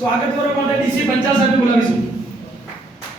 સ્વાગત કરવા માટે ડીસી પંચાલ સાહેબને બોલાવીશું.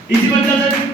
ડીસી પંચાલ સાહેબ.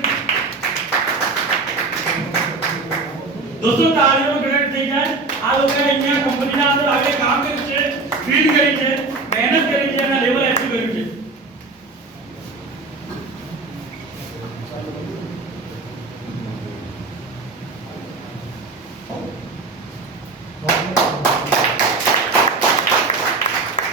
દોસ્તો તાળીઓનો ગ્રેડ થઈ જાય. આ લોકોએ અહીંયા કંપનીના અંદર આગળ કામ કર્યું છે, ફીલ્ડ કરી છે, મહેનત કરી છે અને લેવલ એચીવ કર્યું છે.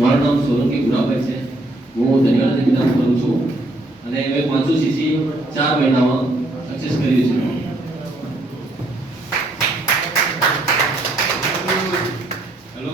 મારું નામ સોલંકી ગુણાભાઈ છે. હું ધન્યવાદ વિધાન કરું છું અને મેં 500 સીસી 4 મહિનામાં સક્સેસ કર્યું છે. હેલો,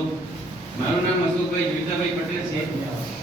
મારું નામ અશોકભાઈ જીવતાભાઈ પટેલ છે.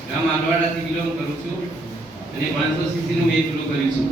ગામ આલવાડાથી બિલોંગ કરું છું અને 500 સીસી નું 1 કિલો કર્યું છું.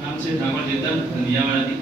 નામ છે ઠાકોર ચેતન અંધિયાવાડાથી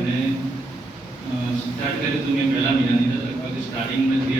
અને સ્ટાર્ટ કર્યું હતું મેં પહેલા મહિનાની અંદર. લગભગ સ્ટાર્ટિંગમાં 3